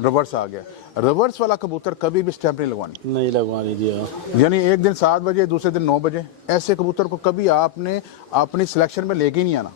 Reverse आ गया। Reverse वाला कबूतर कभी भी स्टैंप नहीं लगवानी जी। यानी एक दिन 7 बजे दूसरे दिन 9 बजे, ऐसे कबूतर को कभी आपने अपनी सिलेक्शन में लेके ही नहीं आना।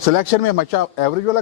सिलेक्शन में हमेशा एवरेज वाला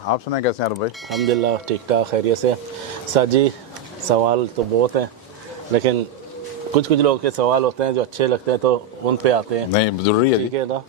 आप सुनाए कैसे हैं आरिफ भाई? अल्हम्दुलिल्लाह ठीक ठाक खैरियत से। सर जी सवाल तो बहुत हैं, लेकिन कुछ लोगों के सवाल होते हैं जो अच्छे लगते हैं तो उन पे आते हैं। नहीं ज़रूरी है, ठीक है ना,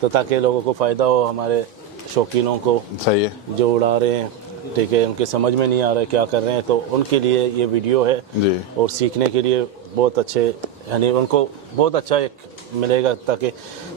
तो ताकि लोगों को फ़ायदा हो, हमारे शौकीनों को। सही है जो उड़ा रहे हैं, ठीक है, उनके समझ में नहीं आ रहा है क्या कर रहे हैं, तो उनके लिए ये वीडियो है जी। और सीखने के लिए बहुत अच्छे, यानी उनको बहुत अच्छा एक मिलेगा ताकि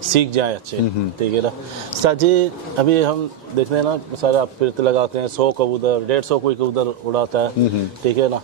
सीख जाए अच्छे। ठीक है ना सर जी, अभी हम देखते हैं ना सारे आप फिरते लगाते हैं, 100 कबूतर 150 कोई कबूतर उड़ाता है। ठीक है ना,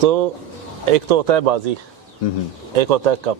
तो एक तो होता है बाजी, एक होता है कप।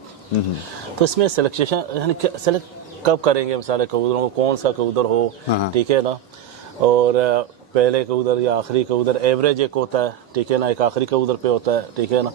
तो इसमें सिलेक्शन यानी सेलेक्ट कब करेंगे मिसाल कबूतरों को, कौन सा कबूतर हो, ठीक है ना, और पहले कबूतर या आखिरी कबूतर, एवरेज एक होता है, ठीक है ना, एक आखिरी कबूतर पे होता है, ठीक है ना,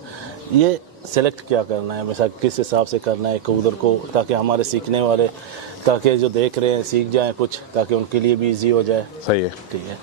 ये सेलेक्ट क्या करना है, मिसाल किस हिसाब से करना है कबूतर को, ताकि हमारे सीखने वाले, ताकि जो देख रहे हैं सीख जाएं कुछ, ताकि उनके लिए भी इजी हो जाए। सही है, ठीक है।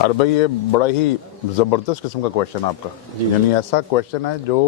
और भाई ये बड़ा ही ज़बरदस्त किस्म का क्वेश्चन आपका, यानी ऐसा क्वेश्चन है जो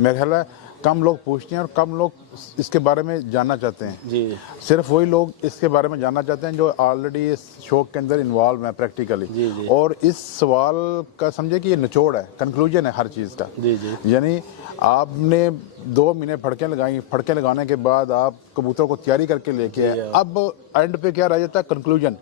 मेरे ख्याल है कम लोग पूछते हैं और कम लोग इसके बारे में जानना चाहते हैं जी। सिर्फ वही लोग इसके बारे में जानना चाहते हैं जो ऑलरेडी इस शौक के अंदर इन्वॉल्व हैं प्रैक्टिकली। जी जी। और इस सवाल का समझे कि ये निचोड़ है, कंक्लूजन है हर चीज़ का। जी जी। यानी आपने 2 महीने फड़कें लगाई, फड़कें लगाने के बाद आप कबूतर को तैयारी करके लेके आए, अब एंड पे क्या रह जाता है, कंक्लूजन,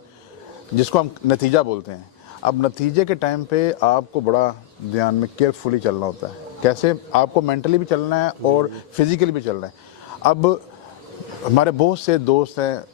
जिसको हम नतीजा बोलते हैं। अब नतीजे के टाइम पे आपको बड़ा ध्यान में केयरफुली चलना होता है, कैसे आपको मेंटली भी चलना है और फिजिकली भी चलना है। अब हमारे बहुत से दोस्त हैं,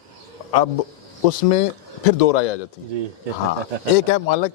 अब उसमें फिर 2 राय आ जाती है जी। हाँ, एक है मालिक,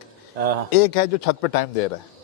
एक है जो छत पे टाइम दे रहा है।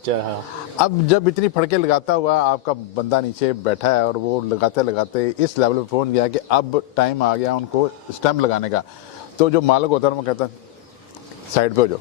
अब जब इतनी फड़के लगाता हुआ आपका बंदा नीचे बैठा है और वो लगाते लगाते इस लेवल पे पहुंच गया कि अब टाइम आ गया उनको स्टैंप लगाने का, तो जो मालिक होता है वो कहता है साइड पे हो जाओ,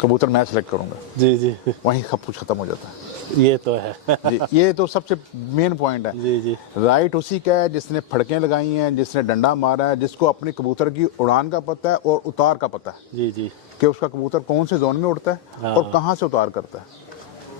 कबूतर मैं सेलेक्ट करूंगा। जी जी। वहीं सब कुछ खत्म हो जाता है। ये तो है जी, ये तो सबसे मेन पॉइंट है। जी जी। राइट उसी का है जिसने फड़कें लगाई हैं, जिसने डंडा मारा है, जिसको अपने कबूतर की उड़ान का पता है और उतार का पता है। जी जी। कि उसका कबूतर कौन से जोन में उड़ता है और कहाँ से उतार करता है,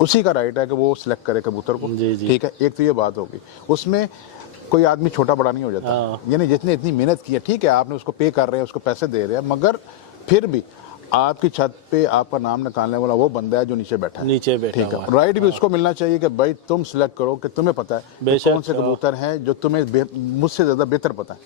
उसी का राइट है कि वो सिलेक्ट करे कबूतर को। ठीक है, एक तो ये बात होगी। उसमें कोई आदमी छोटा बड़ा नहीं हो जाता, यानी जिसने इतनी मेहनत की है, ठीक है आपने उसको पे कर रहे हैं, उसको पैसे दे रहे हैं, मगर फिर भी आपकी छत पे आपका नाम निकालने वाला वो बंदा है जो नीचे बैठा है। ठीक है, राइट भी उसको मिलना चाहिए कि भाई तुम सिलेक्ट करो, कि तुम्हें पता है कौन से कबूतर हैं जो तुम्हें मुझसे ज्यादा बेहतर पता है,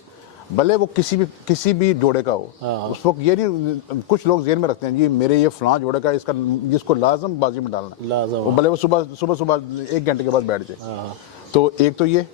भले वो किसी भी जोड़े का हो। उस वक्त ये नहीं, कुछ लोग जेल में रखते हैं जी मेरे ये फलां जोड़े का, इसका जिसको लाजम बाजी में डालना, भले वो सुबह 1 घंटे के बाद बैठ जाए। तो एक तो ये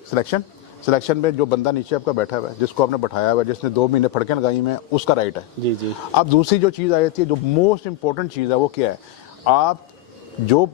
सिलेक्शन में जो बंदा नीचे आपका बैठा हुआ है, जिसको आपने बैठाया हुआ है, जिसने 2 महीने फड़कें लगाई में, उसका राइट है। जी जी। अब दूसरी जो चीज़ आई थी, जो मोस्ट इंपॉर्टेंट चीज़ है, वो क्या है, आप जो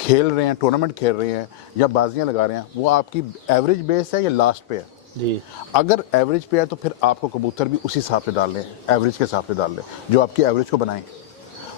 खेल रहे हैं, टूर्नामेंट खेल रहे हैं या बाजियां लगा रहे हैं, वो आपकी एवरेज बेस है या लास्ट पे है। जी। अगर एवरेज पे है तो फिर आपको कबूतर भी उसी हिसाब से डाल लें, एवरेज के हिसाब से डाल लें जो आपकी एवरेज को बनाएं।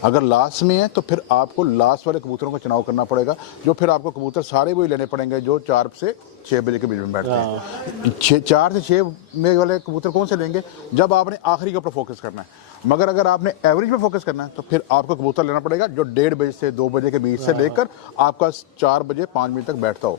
अगर लास्ट में है तो फिर आपको लास्ट वाले कबूतरों का चुनाव करना पड़ेगा, जो फिर आपको कबूतर सारे वही लेने पड़ेंगे जो 4 से 6 बजे के बीच में बैठते हैं। 4 से 6 में वाले कबूतर कौन से लेंगे, जब आपने आखिरी के ऊपर फोकस करना है। मगर अगर आपने एवरेज पे फोकस करना है तो फिर आपको कबूतर लेना पड़ेगा जो 1:30 बजे से 2 बजे के बीच से लेकर आपका 4 बजे 5 बजे तक बैठता हो।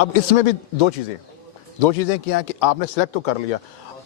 अब इसमें भी दो चीज़ें क्या कि आपने सेलेक्ट तो कर लिया,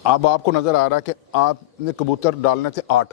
अब आपको नजर आ रहा है कि आपने कबूतर डालने थे 8,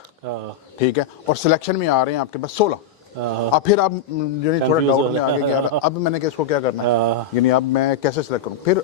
ठीक है, और सिलेक्शन में आ रहे हैं आपके पास 16। अब फिर आप थोड़ा डाउट में आ गए कि अब मैंने इसको क्या करना है, यानी अब मैं कैसे सिलेक्ट करूं। फिर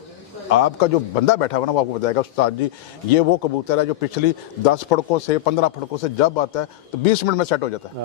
आपका जो बंदा बैठा हुआ ना वो आपको बताएगा उस्ताद जी ये वो कबूतर है जो पिछली 10 फड़कों से 15 फड़कों से जब आता है तो 20 मिनट में सेट हो जाता है,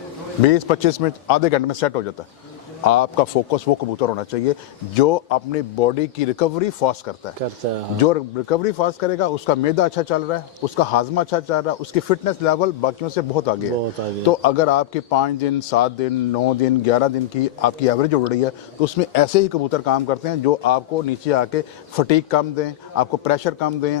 20-25 मिनट आधे घंटे में सेट हो जाता है। आपका फोकस वो कबूतर होना चाहिए जो अपनी बॉडी की रिकवरी फास्ट करता है। जो रिकवरी फास्ट करेगा उसका मैदा अच्छा चल रहा है, उसका हाजमा अच्छा चल रहा है, उसकी फिटनेस लेवल बाकियों से बहुत आगे है। तो अगर आपकी 5 दिन 7 दिन 9 दिन 11 दिन की आपकी एवरेज उड़ रही है तो उसमें ऐसे ही कबूतर काम करते हैं जो आपको नीचे आके फटीक कम दें, आपको प्रेशर कम दें,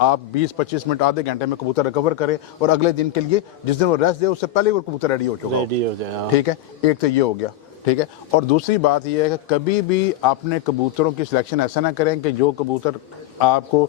आप 20-25 मिनट आधे घंटे में कबूतर रिकवर करें और अगले दिन के लिए जिस दिन वो रेस्ट दे उससे पहले वो कबूतर रेडी हो चुका हो। ठीक है, एक तो ये हो गया। ठीक है। और दूसरी बात यह है कि कभी भी अपने कबूतरों की सिलेक्शन ऐसा ना करें कि जो कबूतर आपको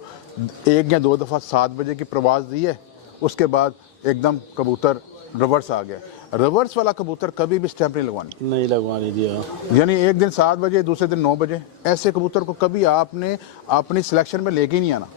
1 या 2 दफ़ा 7 बजे की प्रवास दी है, उसके बाद एकदम कबूतर रिवर्स आ गया। रिवर्स वाला कबूतर कभी भी स्टैंप नहीं लगवानी दिया। यानी एक दिन 7 बजे, दूसरे दिन 9 बजे, ऐसे कबूतर को कभी आपने अपनी सिलेक्शन में लेके ही नहीं आना।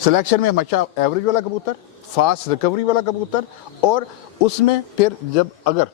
सिलेक्शन में हमेशा एवरेज वाला कबूतर, फास्ट रिकवरी वाला कबूतर, और उसमें फिर जब अगर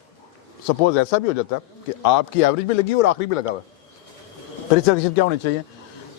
सपोज ऐसा भी हो जाता है कि आपकी एवरेज भी लगी और आखिरी भी लगा हुआ है, फिर सिलेक्शन क्या होनी चाहिए,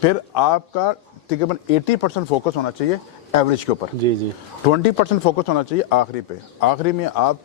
फिर आपका तकरीबन 80% फोकस होना चाहिए एवरेज के ऊपर, जी जी, 20% फोकस होना चाहिए आखिरी पे। आखिरी में आप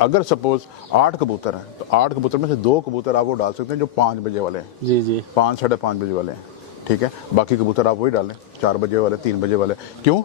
अगर सपोज 8 कबूतर हैं तो 8 कबूतर में से 2 कबूतर आप वो डाल सकते हैं जो 5 बजे वाले हैं, जी जी, 5 साढ़े 5 बजे वाले हैं, ठीक है। बाकी कबूतर आप वही डालें 4 बजे वाले, 3 बजे वाले। क्यों?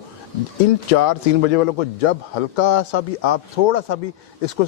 इन 4-3 बजे वालों को जब हल्का सा भी आप थोड़ा सा भी इसको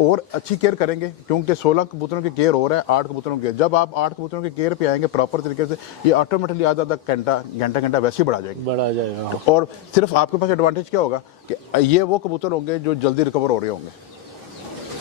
और अच्छी केयर करेंगे, क्योंकि 16 कबूतरों की केयर हो रहा है 8 कबूतरों की, जब आप 8 कबूतरों की केयर पे आएंगे प्रॉपर तरीके से, ये ऑटोमेटिकली आधा घंटा वैसे ही बढ़ा जाएगा। और सिर्फ आपके पास एडवांटेज क्या होगा कि ये वो कबूतर होंगे जो जल्दी रिकवर हो रहे होंगे।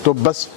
तो बस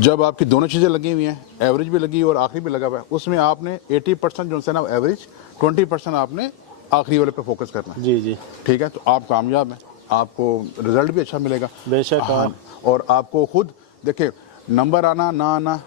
जब आपकी दोनों चीज़ें लगी हुई हैं, एवरेज भी लगी और आखिरी भी लगा हुआ है, उसमें आपने 80% जो है ना एवरेज, 20% आपने आखिरी वाले पे फोकस करना है। जी जी, ठीक है। तो आप कामयाब हैं, आपको रिजल्ट भी अच्छा मिलेगा बेशक। हाँ, और आपको खुद देखिए नंबर आना ना आना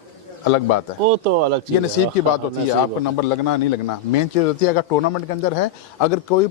अलग बात है, वो तो अलग चीज़ ये नसीब की बात होती है। आपको नंबर लगना नहीं लगना मेन चीज़ होती है। अगर टूर्नामेंट के अंदर है, अगर कोई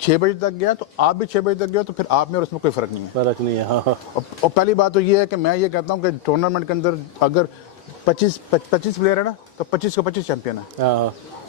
6 बजे तक गया तो आप भी 6 बजे तक गए, तो फिर आप में और उसमें कोई फ़र्क नहीं है। हाँ। और पहली बात तो ये है कि मैं ये कहता हूँ कि टूर्नामेंट के अंदर अगर 25 प्लेयर है ना, तो 25 को 25 चैंपियन है।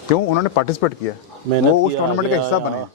क्यों? उन्होंने पार्टिसिपेट किया, वो उस टूर्नामेंट का हिस्सा बने।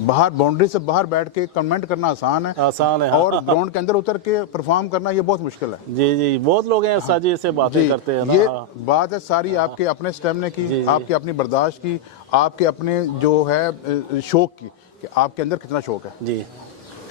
बाहर बाउंड्री से बाहर बैठ के कमेंट करना आसान है और ग्राउंड के अंदर उतर के परफॉर्म करना ये बहुत मुश्किल है। जी जी, बहुत लोग हैं साजी से बातें करते हैं। ये बात है सारी आपके अपने स्टेमिना की, आपके अपनी बर्दाश्त की, आपके अपने जो है शौक की, कि आपके अंदर कितना शौक है। जी,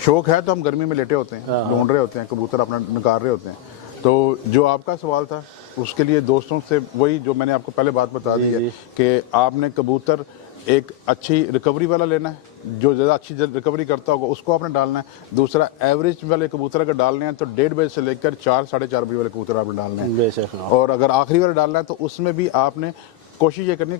शौक है तो हम गर्मी में लेटे होते हैं, ढूंढ रहे होते हैं, कबूतर अपना निकाल रहे होते हैं। तो जो आपका सवाल था उसके लिए दोस्तों से वही जो मैंने आपको पहले बात बता दी है कि आपने कबूतर एक अच्छी रिकवरी वाला लेना है, जो ज़्यादा अच्छी रिकवरी करता होगा उसको आपने डालना है। दूसरा एवरेज वाले कबूतर अगर डालने हैं तो 1:30 बजे से लेकर 4 साढ़े 4 बजे वाले कबूतर आपने डालने हैं। और अगर आखिरी वाले डालना है तो उसमें भी आपने कोशिश ये करनी है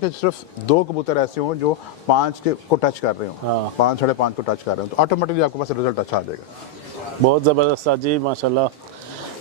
कि सिर्फ 2 कबूतर ऐसे हों जो 5 को टच कर रहे हों, 5 साढ़े 5 को टच कर रहे हो, तो ऑटोमेटिकली आपके पास रिजल्ट अच्छा आ जाएगा। बहुत ज़बरदस्त साजी, माशाल्लाह।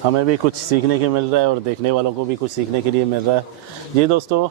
हमें भी कुछ सीखने के मिल रहा है और देखने वालों को भी कुछ सीखने के लिए मिल रहा है। जी दोस्तों,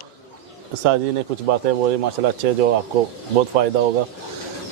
साजी ने कुछ बातें बोली माशाल्लाह अच्छे, जो आपको बहुत फ़ायदा होगा,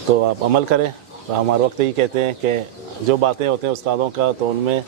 तो आप अमल करें। तो हमारे वक्त ही कहते हैं कि जो बातें होते हैं उस्तादों का, तो उनमें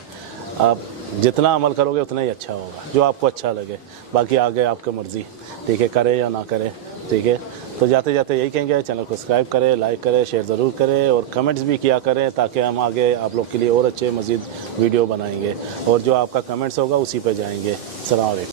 आप जितना अमल करोगे उतना ही अच्छा होगा, जो आपको अच्छा लगे। बाकी आगे आपकी मर्ज़ी, ठीक है, करें या ना करें, ठीक है। तो जाते जाते यही कहेंगे, चैनल को सब्सक्राइब करें, लाइक करें, शेयर ज़रूर करें और कमेंट्स भी किया करें, ताकि हम आगे आप लोग के लिए और अच्छे मज़ीद वीडियो बनाएंगे। और जो आपका कमेंट्स होगा उसी पर जाएंगे। अस्सलाम वालेकुम।